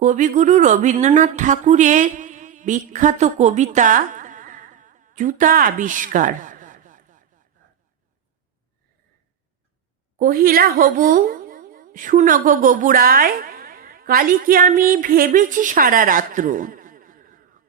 কবিগুরু রবীন্দ্রনাথ ঠাকুরের বিখ্যাত কবিতা জুতা আবিষ্কার। কহিলা হবু শুনো গো গবুরায়, কালিকে আমি ভেবেছি সারা রাত্র।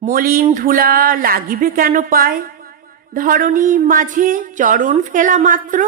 মলিন ধুলা লাগিবে কেন পায়, ধরণীর মাঝে চরণ ফেলা মাত্র।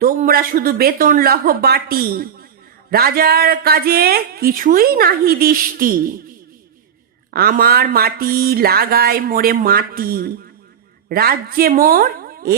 তোমরা শুধু বেতন লহ বাটি, রাজার কাজে কিছুই নাহি দৃষ্টি। আমার মাটি লাগায় মোরে মাটি, রাজ্যে মোর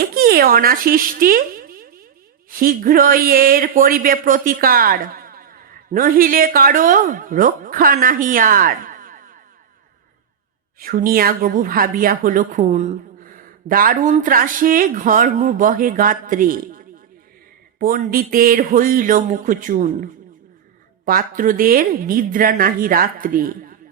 একই অনাসৃষ্টি। শীঘ্রই এর করিবে প্রতিকার, নহিলে কারো রক্ষা নাহি আর। শুনিয়া গবু ভাবিয়া হলো খুন, দারুণ ত্রাসে ঘর্ম বহে গাত্রে। পণ্ডিতের হইল মুখচুন, পাত্রদের নিদ্রা নাহি রাত্রে।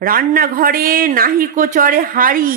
রান্নাঘরে নাহিক চরে হাড়ি,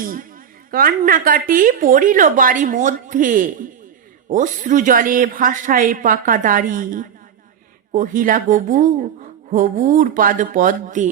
কান্নাকাটি পড়িল বাড়ি মধ্যে। অশ্রু জলে ভাসায় পাকা দাড়ি, কহিলা গবু হবুর পাদ পদ্মে।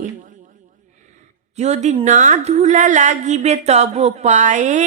যদি না ধুলা লাগিবে তব পায়ে,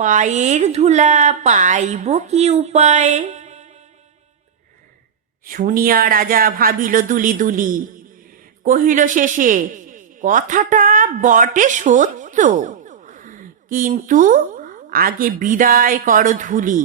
পায়ের ধুলা পাইব কি উপায়ে। শুনিয়া রাজা ভাবিল দুলি দুলি, কহিল শেষে কথাটা বটে সত্য। কিন্তু আগে বিদায় কর ধুলি,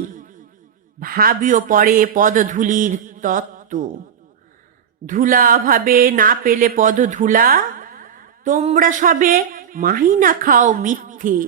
ভাবিও পরে পদধূলির তত্ত্ব। ধুলা অভাবে না পেলে পদ ধুলা, তোমরা সবে মাহিনা খাও মিথ্যে।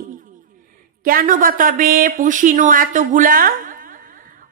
কেন বা তবে পুষিনো এতগুলা,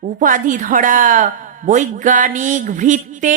উপাধি ধরা বৈজ্ঞানিক ভৃত্যে।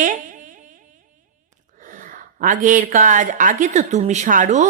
আগের কাজ আগে তো তুমি সারো,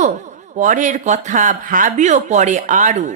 পরের কথা ভাবিও পরে আরো।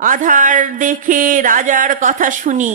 আধার দেখে রাজার কথা শুনি,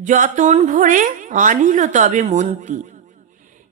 যতন ভরে আনিল তবে মন্ত্রী।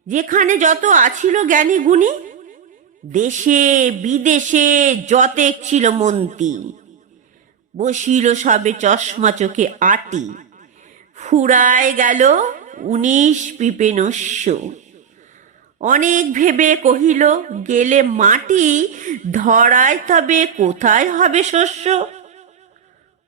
যেখানে যত আছিল জ্ঞানী গুণী, দেশে বিদেশে যতেক ছিল মন্ত্রী। বসিল সবে চশমা চোখে আটি, ফুরায় গেল 19 পিপে নস্য। অনেক ভেবে কহিল গেলে মাটি, ধরায় তবে কোথায় হবে শস্য।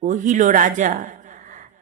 কহিল রাজা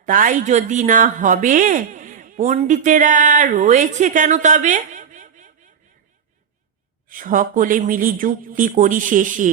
তাই যদি না হবে, পণ্ডিতেরা রয়েছে কেন তবে। সকলে মিলি যুক্তি করি শেষে,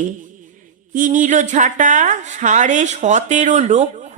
কিনিল ঝাঁটা 17.5 লক্ষ।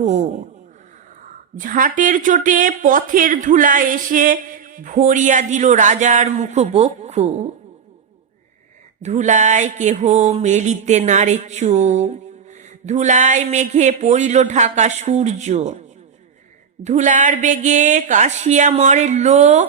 ঝাঁটের চোটে পথের ধুলা এসে ভরিয়া দিল রাজার মুখ বক্ষ। ধুলায় কেহ মেলিতে নারে চোখ, ধুলায় মেঘে পড়িল ঢাকা সূর্য। ধুলার বেগে কাশিয়া মরে লোক,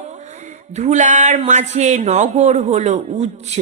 ধুলার মাঝে নগর হলো উচ্চ।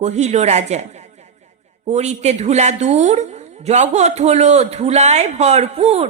কহিল রাজা করিতে ধুলা দূর, জগৎ হলো ধুলায় ভরপুর।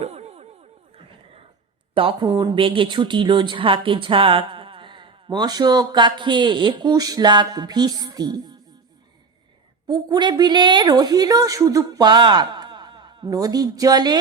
তখন বেগে ছুটিল ঝাঁকে ঝাঁক, মশক কাখে 21 লাখ ভিস্তি। পুকুরে বিলে রহিল শুধু পাক, নদীর জলে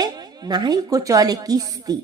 নাহিকো চলে কিস্তি।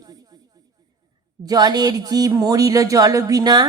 জলের জীব মরিল জল বিনা,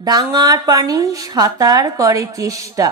ডাঙার পানি সাঁতার করে চেষ্টা।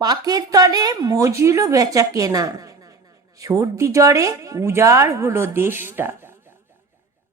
পাকের তলে মজিল বেচা কেনা, সর্দি জ্বরে উজাড় হলো দেশটা।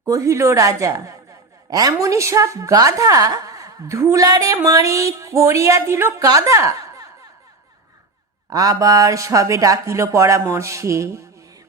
কহিল রাজা এমনই সব গাধা, ধুলারে মারি করিয়া দিল কাদা। আবার সবে ডাকিল পরামর্শে,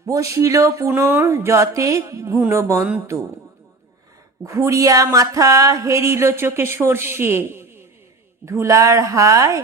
বসিল পুনঃ যতে গুণবন্ত। ঘুরিয়া মাথা হেরিল চোখে সর্ষে, ধুলার হায়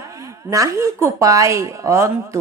নাহিকো পায় অন্ত।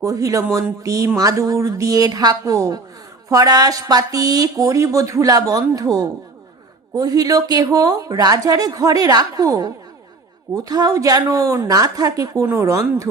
কহিল মন্ত্রী মাদুর দিয়ে ঢাকো, ফরাস পাতি করিব ধুলা বন্ধ। কহিল কেহ রাজারে ঘরে রাখো, কোথাও যেন না থাকে কোনো রন্ধ।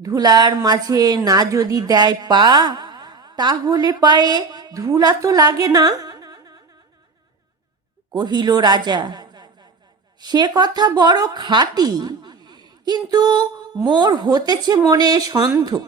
ধুলার মাঝে না যদি দেয় পা, তাহলে পায়ে ধুলা তো লাগে না। কহিল রাজা সে কথা বড় খাঁটি, কিন্তু মোর হতেছে মনে সন্দেহ।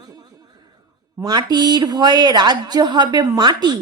মাটির ভয়ে রাজ্য হবে মাটি,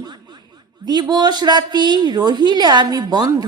দিবস রাতি রহিলে আমি বন্ধ।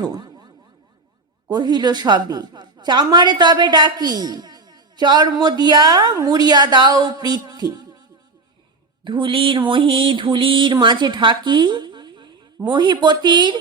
কহিল সবে, চামারে তবে ডাকি, চর্ম দিয়া মুড়িয়া দাও পৃথ্বী। ধুলির মহি ধুলির মাঝে ঢাকি, মহিপতির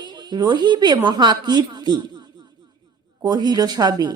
রহিবে মহাকীর্তি। কহিল সবে,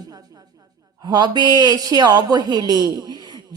হবে সে অবহেলে,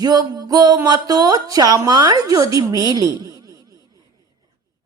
যোগ্য মতো চামার যদি মেলে।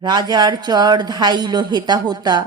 রাজার চর ধাইল হেতা হোতা,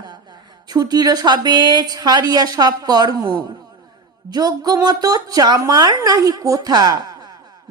ছুটিল সবে ছাড়িয়া সব কর্ম। যোগ্য মতো চামার নাহি কোথা,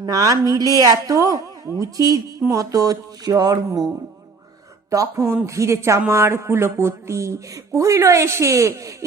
না মিলে এত উচিত মতো চর্ম। তখন ধীরে চামার কুলপতি কহিল এসে,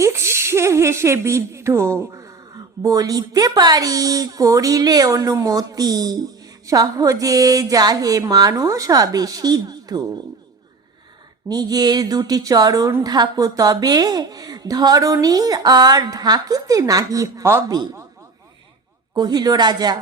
ঈর্ষে হেসে বিদ্ধ, বলিতে পারি করিলে অনুমতি, সহজে যাহে মানুষ হবে সিদ্ধ। নিজের দুটি চরণ ঢাকো তবে, ধরণী আর ঢাকিতে নাহি হবে। কহিল রাজা,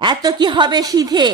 এত কি হবে সিধে,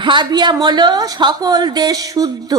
ভাবিয়া মল সকল দেশ শুদ্ধ।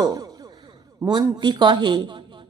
মন্ত্রী কহে,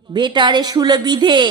বেটারে শুল বিধে,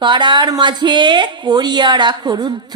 কারার মাঝে করিয়া রাখো রুদ্ধ।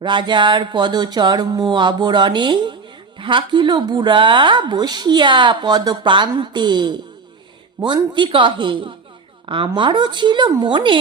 রাজার পদচর্ম আবরণে ঢাকিল বুড়া বসিয়া পদ প্রান্তে। মন্ত্রী কহে, আমারও ছিল মনে,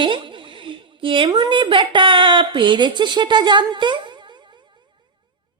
কেমনে বেটা পেরেছে সেটা জানতে।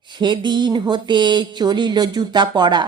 সেদিন হতে চলিল জুতা পরা,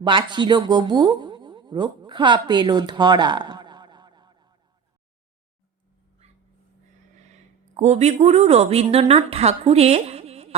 বাঁচিল গবু রক্ষা পেল ধরা। কবিগুরু রবীন্দ্রনাথ ঠাকুরের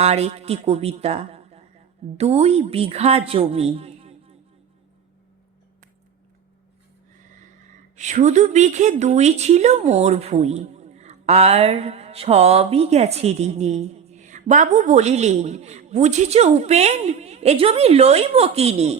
আর একটি কবিতা, 2 বিঘা জমি। শুধু বিঘে 2 ছিল মোর ভুই, আর সবই গেছে ঋণে। বাবু বলিলেন, বুঝেছ উপেন, এ জমি লইব কিনে।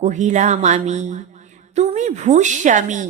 কহিলাম আমি, তুমি ভূস্বামী,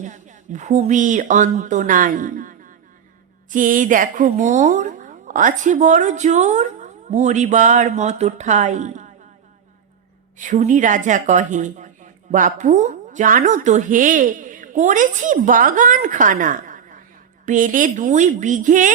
ভূমির অন্ত নাই। চেয়ে দেখো মোর, আছে বড় জোর, মরিবার মতো ঠাই। শুনি রাজা কহে, বাপু জানো তো হে, করেছি বাগান খানা। পেলে 2 বিঘে,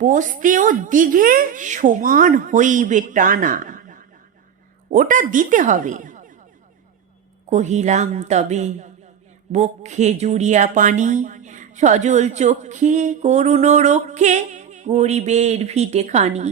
পোস্তেও দিঘে সমান হইবে টানা, ওটা দিতে হবে। কহিলাম তবে, বক্ষে জুড়িয়া পানি, সজল চক্ষে করুণ রক্ষে, গরিবের ভিটে খানি।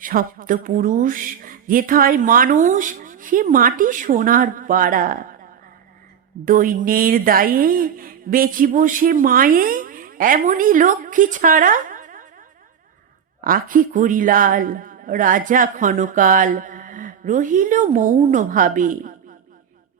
সপ্তপুরুষ যেথায় মানুষ, সে মাটি সোনার পাড়া। দৈন্যের দায়ে বেচিব সে মায়ে, এমনই লক্ষ্মী ছাড়া। আখি করি লাল, রাজা ক্ষণকাল রহিল মৌন ভাবে।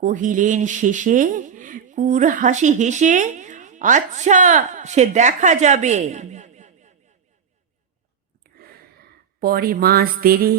কহিলেন শেষে কুর হাসি হেসে, আচ্ছা সে দেখা যাবে। পরে মাস দেড়ে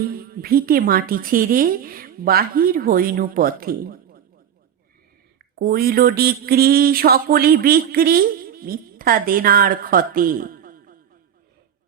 ভিটে মাটি ছেড়ে বাহির হইনু পথে। করিল ডিক্রি সকলই বিক্রি, মিথ্যা দেনার ক্ষতে।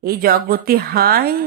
এ জগতে হায়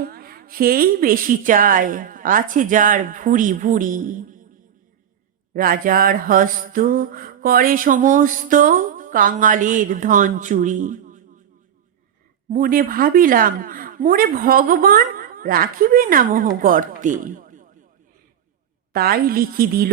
সেই বেশি চায়, আছে যার ভুরি ভুরি। রাজার হস্ত করে সমস্ত, কাঙালের ধন চুরি। মনে ভাবিলাম, মোরে ভগবান রাখিবে না মোহ গর্তে। তাই লিখি দিল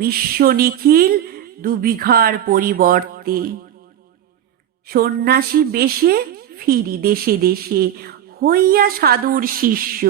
বিশ্ব নিখিল 2 বিঘার পরিবর্তে। সন্ন্যাসী বেশে ফিরি দেশে দেশে, হইয়া সাধুর শিষ্য।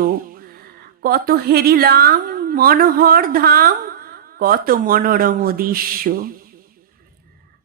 কত হেরিলাম মনোহর ধাম, কত মনোরম দৃশ্য।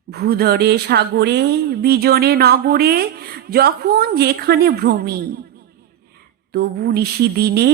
ভূধরে সাগরে বিজনে নগরে, যখন যেখানে ভ্রমি। তবু নিশি দিনে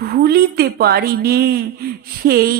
ভুলিতে পারিনে, সেই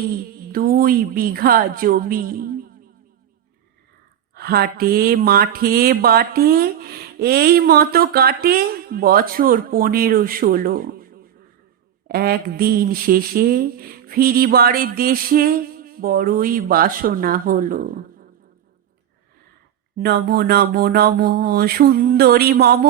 2 বিঘা জমি। হাটে মাঠে বাটে এই মতো কাটে বছর 15-16। একদিন শেষে ফিরিবারে দেশে, বড়ই বাসনা হলো। নম নম নম সুন্দরী মম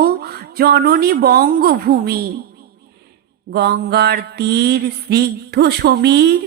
জননী বঙ্গভূমি। গঙ্গার তীর স্নিগ্ধ সমীর,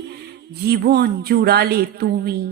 জীবন জুড়ালে তুমি।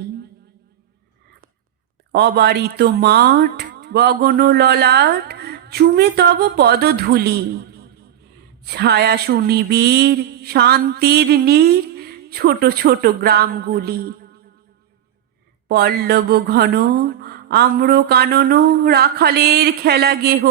অবারিত মাঠ, গগন ললাট, চুমে তব পদধূলি, ছায়া সুনিবিড়, শান্তির নীর, ছোট ছোট গ্রামগুলি। পল্লব ঘন, আম্র কানন, রাখালের খেলা গেহ,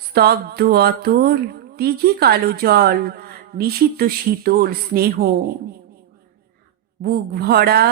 স্তব্ধ অতল, দিঘি কালো জল, নিশীত শীতল স্নেহ। বুক ভরা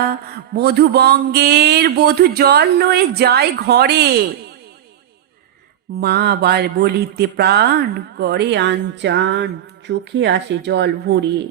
মধুবঙ্গের বধূ জল লয়ে যায় ঘরে, মা বার বলিতে প্রাণ করে আনচান, চোখে আসে জল ভরে।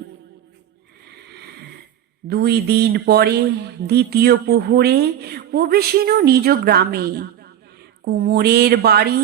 2 দিন পরে দ্বিতীয় প্রহরে প্রবেশিন নিজ গ্রামে, কুমোরের বাড়ি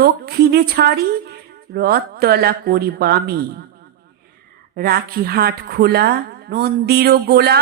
দক্ষিণে ছাড়ি, রথতলা করি বামে। রাখি হাট খোলা, নন্দির গোলা,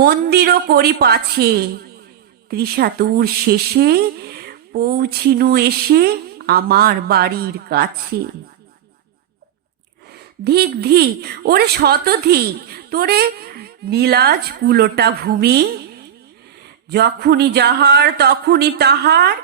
মন্দিরও করি পাছে, ত্রিশাতুর শেষে পৌঁছিনু এসে আমার বাড়ির কাছে। ধিক ধিক ওরে শতধিক তোরে নীলাজ কুলোটা ভূমি, যখনই যাহার তখনই তাহার,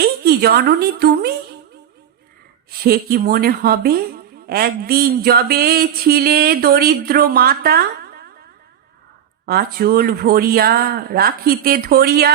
এই কি জননী তুমি? সে কি মনে হবে একদিন যবে ছিলে দরিদ্র মাতা, আঁচল ভরিয়া রাখিতে ধরিয়া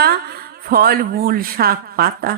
ফলমূল শাক পাতা।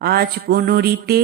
আজ কোন রীতে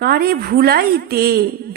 কারে ভুলাইতে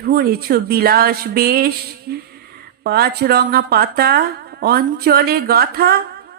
ধরেছ বিলাস বেশ, 5 রঙা পাতা অঞ্চলে গাথা,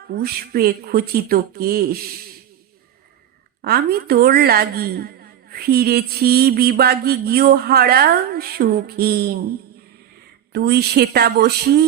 পুষ্পে খচিত কেশ। আমি তোর লাগি ফিরেছি বিবাগী গৃহহারা সুখহীন, তুই সেতা বসি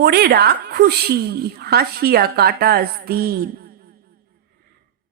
ওরে রাক্ষসী, হাসিয়া কাটাস দিন।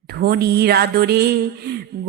ধনীর আদরে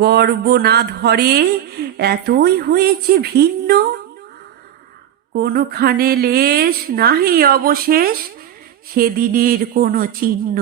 গর্ব না ধরে এতই হয়েছে ভিন্ন, কোনখানে লেশ নাহি অবশেষ সেদিনের কোনো চিহ্ন।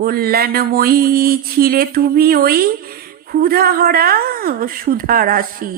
কল্যাণময়ী ছিলে তুমি ওই ক্ষুধাহরা সুধারাশি,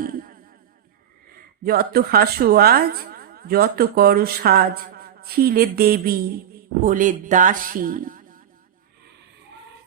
যত হাসো আজ যত করো সাজ, ছিলে দেবী হলে দাসী।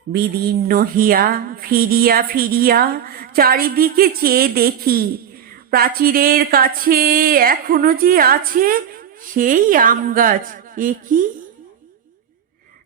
বিদীর্ণ হিয়া ফিরিয়া ফিরিয়া চারিদিকে চেয়ে দেখি, প্রাচীরের কাছে এখনো যে আছে সেই আম গাছ, একই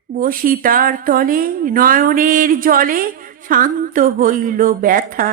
বসি তার তলে, নয়নের জলে শান্ত হইল ব্যথা।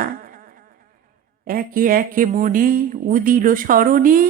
একে একে মনে উদিল স্মরণে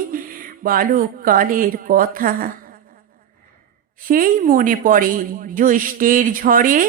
বালক কালের কথা, সেই মনে পড়ে জ্যৈষ্ঠের ঝড়ে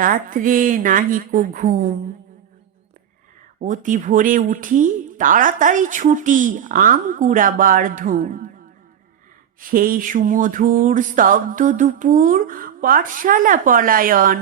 রাত্রে নাহিকো ঘুম। অতি ভোরে উঠি তাড়াতাড়ি ছুটি আম কুড়াবার ধুম, সেই সুমধুর স্তব্ধ দুপুর পাঠশালা পলায়ন।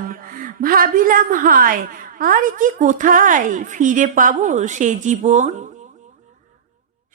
ভাবিলাম হায় আর কি কোথায় ফিরে পাবো সে জীবন।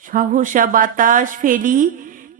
সহসা বাতাস ফেলি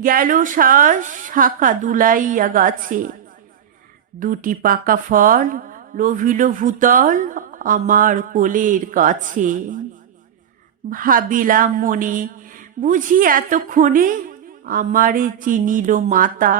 গেল শ্বাস শাখা দুলাইয়া গাছে, 2টি পাকা ফল লোভিল ভূতল আমার কোলের কাছে। ভাবিলাম মনে বুঝি এতক্ষণে আমারে চিনিল মাতা,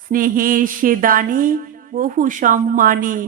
স্নেহের সে দানে বহু সম্মানে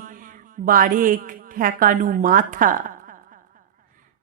বারেক ঠেকানু মাথা।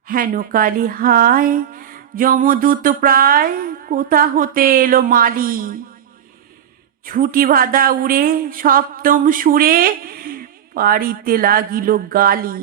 হেন কালী হায় যমদূত প্রায় কোথা হতে এলো মালি, ছুটি বাঁধা উড়ে সপ্তম সুরে পাড়িতে লাগিল গালি।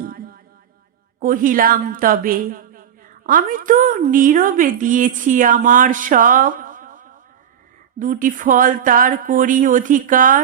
কহিলাম তবে আমি তো নীরবে দিয়েছি আমার সব, 2টি ফল তার করি অধিকার,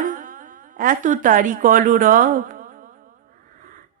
এত তারি কলরব।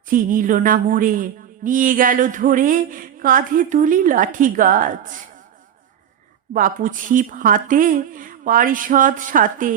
চিনিল না মোরে নিয়ে গেল ধরে কাঁধে তুলি লাঠি গাছ, বাপু ছিপ হাতে পারিষদ সাথে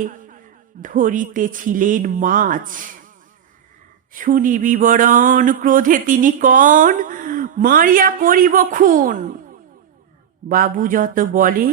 ধরিতেছিলেন মাছ। শুনি বিবরণ ক্রোধে তিনি কন, মারিয়া করিব খুন। বাবু যত বলে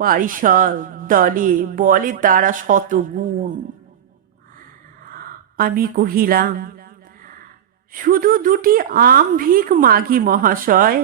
পারিষদ দলে বলে তারা শতগুণ। আমি কহিলাম শুধু 2টি আম ভিক মাগি মহাশয়।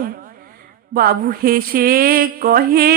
বাবু হেসে কহে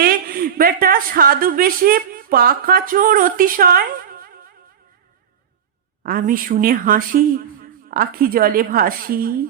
বেটা সাধু বেশে পাকা চোর অতিশয়। আমি শুনে হাসি, আখি জলে ভাসি,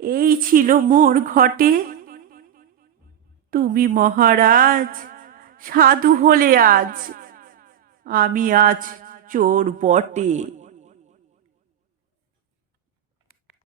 এই ছিল মোর ঘটে। তুমি মহারাজ সাধু হলে আজ, আমি আজ চোর বটে।